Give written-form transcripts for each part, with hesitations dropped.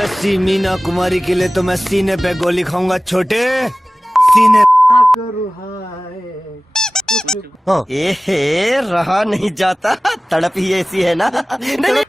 ऐसी मीना कुमारी के लिए तो मैं सीने पे गोली खाऊंगा छोटे, सीने। ए रहा नहीं जाता, तड़प ही ऐसी है ना। नहीं।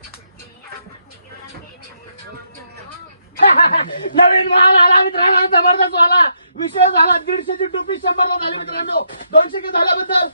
नवीन माल आला मित्रांनो, जबरदस्त वाला विषय झाला. 150 ची टोपी 100 ला झाली मित्रांनो. 200 के झाल्याबद्दल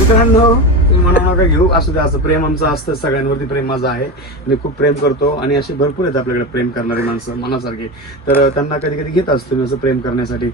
मित्रांनो म्हणू नका घेऊ, असू द्या. असं प्रेम आमचं असतं, सगळ्यांवरती प्रेम माझं आहे. मी खूप प्रेम करतो आणि असे भरपूर आहेत आपल्याकडे प्रेम करणारे माणसं मनासारखे. तर त्यांना कधी कधी घेत असतो मी असं प्रेम करण्यासाठी.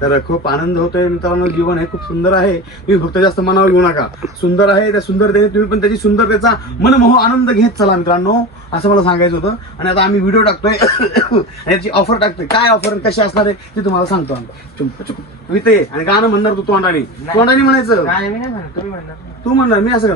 तर खूप आनंद होतोय मित्रांनो. जीवन हे खूप सुंदर आहे. तुम्ही फक्त जास्त मनावर घेऊ नका. सुंदर आहे, त्या सुंदरतेने तुम्ही पण त्याची सुंदरतेचा मनमोह आनंद घेत चला मित्रांनो, असं मला सांगायचं होतं. आणि आता आम्ही व्हिडिओ टाकतोय याची ऑफर टाकतोय. काय ऑफर कशी असणार आहे ते तुम्हाला सांगतो आम्ही. इथे आणि गाणं म्हणणार तू तोंडाने म्हणायचं. तू म्हणणार, मी असं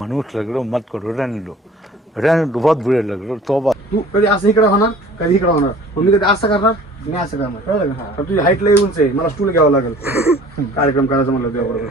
मनुष्य लग रहा मत करो, रहने दो बहुत बुरे लग रहे तो. तू कधी असं इकडे होणार, कधी इकडे होणार. मग मी कधी असं करणार, मी असं करणार. कळलं का? तर तुझी हाईट लई उंच आहे, मला स्टूल घ्यावं लागेल कार्यक्रम करायचं म्हणलं तुझ्याबरोबर.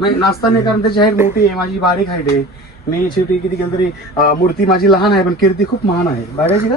नाही नाचता नाही, कारण त्याची हाईट मोठी आहे, माझी बारीक हाईट आहे. मी शेवटी किती केलं तरी मूर्ती माझी लहान आहे, पण कीर्ती खूप महान आहे. बघायची का?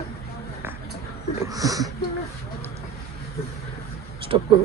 स्टॉप करू.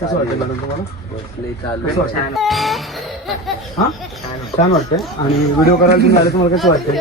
कसं वाटतं मॅडम तुम्हाला? हा छान वाटतंय. आणि व्हिडिओ करायला तुम्ही आले, तुम्हाला कसं वाटतंय?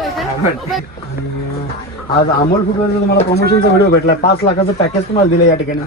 आज अमोल फुटवेअरचा तुम्हाला प्रमोशनचा व्हिडिओ भेटला. 5 लाखाचं पॅकेज तुम्हाला दिलं या ठिकाणी.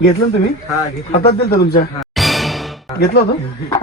घेतलं ना तुम्ही? हातात दिलं तुमच्या? घेतलं होतं.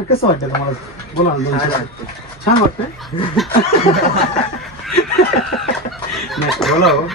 कसं वाटतं तुम्हाला? बोला ना. छान वाटतंय. नाही बोला हो.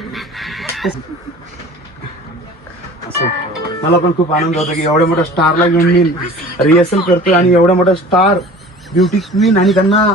असं मला पण खूप आनंद होता की एवढ्या मोठ्या स्टारला घेऊन मी रिहर्सल करतोय. आणि एवढ्या मोठ्या स्टार ब्युटी क्वीन, आणि त्यांना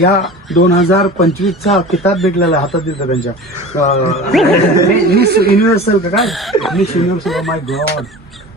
या 2025चा किताब भेटलेला हातात दिलं त्यांच्या. मिस युनिव्हर्सल का काय, मिस युनिव्हर्सल. माय गॉड,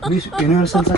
मिस युनिव्हर्सलचा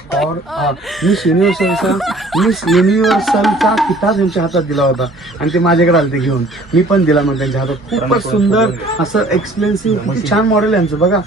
मिस युनिव्हर्सलचा किताब यांच्या हातात दिला होता. आणि ते माझ्याकडे आले ते घेऊन. मी पण दिला मग त्यांच्या हातात. खूपच सुंदर असं एक्सपेन्सिव्ह, किती छान मॉडेल आहे यांचं बघा.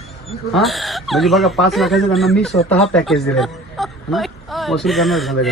हा म्हणजे बघा, 5 लाखाचं त्यांना मी स्वतः पॅकेज दिले. वसूल करणार झालं का?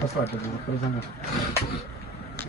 कसं वाटतं तुला सांगा?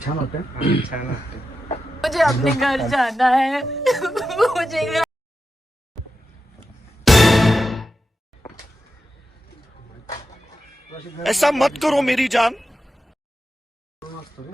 छान वाटतं. छान वाटतं. मुझे अपने घर जाना है. मुझे ऐसा मत करो मेरी जान.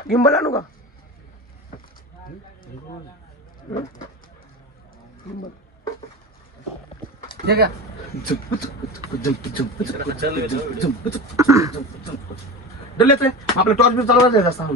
गिंबल आणू का? आपला टॉर्च बी चालवायचा आहे.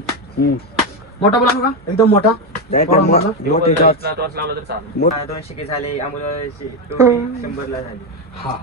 मोठा बोला का? एकदम मोठा. 200 के झाले. अमोल 100 ला झाली. हा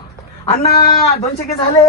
अण्णा 200 के झाले.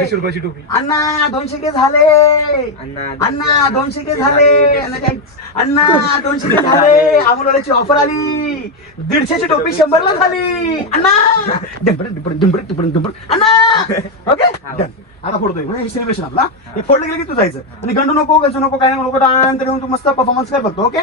100 रुपयाची टोपी. अण्णा 200 के झाले. अण्णा 200 के झाले. अण्णा 200 के झाले. अमोलवाल्याची ऑफर आली. 150 ची टोपी 100 ला झाली. अण्णा अण्णा. ओके आता फोडतोय म्हणजे सेलिब्रेशन आपला. हे फोडलं गेलं की तू जायचं आणि गंडू नको, गजू नको, काय नको. डान्स तू मस्त परफॉर्मन्स कर फक्त. ओके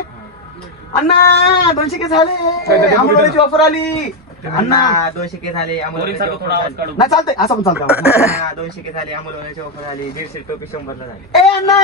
अण्णा 200 के झाले. अमोलवाल्याची ऑफर आली. अण्णा 200 के झाले. अमोल नाही चालतंय, असं पण चालतं. 200 के झाले. अमोलवाल्याची ऑफर आली. 150 टोपी 100 ला झाली. ए अण्णा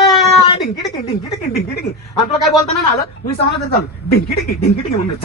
डिंकी टिकी डिंकी टिकी डिंकी टिकी. आणि तुला काय बोलताना ना आलं, तुम्ही सांगा तर चालू. डिंकी टिकी डिंकी टिकी म्हणून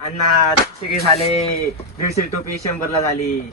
अण्णा 200 के झाले. 150 टोपी 100 ला झाली.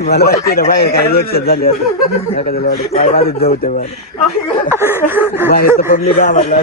मला माहिती ना बाहेर काही रिएक्शन झाली असं. काय माझी जाऊ ते बाहेर तर पब्लिक आवडला.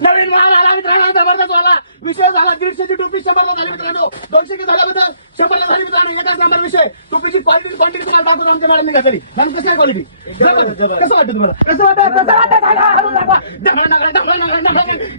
नवीन माल आला मित्रांनो, जबरदस्त वाला विषय झाला. 150 ची टोपी 100 ला झाली मित्रांनो. 200 के झाल्याबद्दल 100 ला झाली मित्रांनो. एकाच नंबर विषय. टोपीची क्वालिटी तुम्हाला दाखवतो आमच्या मॅडमने घातली. मॅडम कसं आहे क्वालिटी? कसं वाटतं तुम्हाला? कसं वाटतं?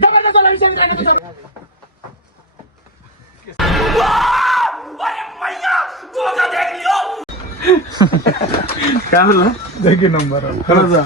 जबरदस्त वाला विषय मित्रांनो. काय म्हणलं दे की नंबर कोणाचा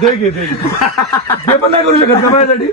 दे की ते पण नाही करू शकत का माझ्यासाठी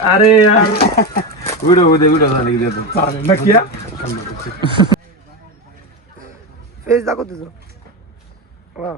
अरे यार व्हिडिओ झाले की देतो चालेल नक्की या. फेस दाखव तुझं वा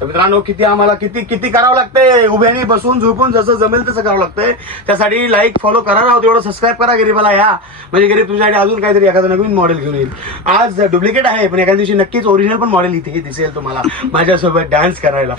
तर मित्रांनो आम्हाला किती करावं लागतंय उभ्याने बसून झोपून जसं जमेल तसं करावं लागतंय. त्यासाठी लाईक फॉलो करा राहू तेवढं सबस्क्राईब करा गरीबाला या म्हणजे गरीब तुमच्यासाठी अजून काहीतरी एखादं नवीन मॉडेल घेऊन येईल. आज डुप्लिकेट आहे पण एखाद्या दिवशी नक्कीच ओरिजिनल पण मॉडेल इथे दिसेल तुम्हाला माझ्यासोबत डान्स करायला.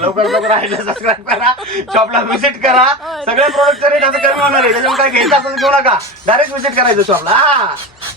लवकर आहे सबस्क्राईब करा शॉपला व्हिजिट करा. सगळे प्रोडक्टचा रेट आता कमी होणार आहे त्याच्यामुळे काय घ्यायचं असेल घेऊ नका डायरेक्ट व्हिजिट करायचं शॉपला.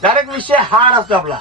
डायरेक्ट विषय हार्ड असतो आपला.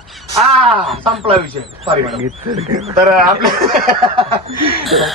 संपला विषय. Sorry madam. तर आपल्या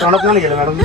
तोंडात नाही गेलं मॅडम.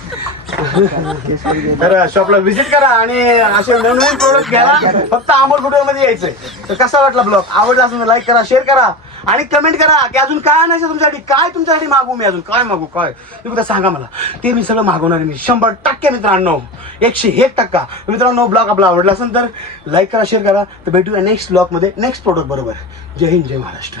तर शॉपला व्हिजिट करा आणि असे नवीन प्रोडक्ट घ्यायला फक्त अमोल फुटवेअर मध्ये यायचंय. तर कसा वाटला ब्लॉग आवडला असेल लाईक करा शेअर करा आणि कमेंट करा की अजून काय आणायचं तुमच्यासाठी काय तुमच्यासाठी मागू मी अजून काय मागू काय तुम्ही फक्त सांगा मला ते मी सगळं मागवणार मी 100% मित्रांनो 101%. मित्रांनो ब्लॉग आपला आवडला असेल तर लाईक करा शेअर करा. तर भेटूया नेक्स्ट ब्लॉग मध्ये नेक्स्ट प्रोडक्ट बरोबर. जय हिंद जय महाराष्ट्र.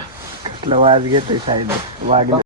वाज घेतोय साईड वाघ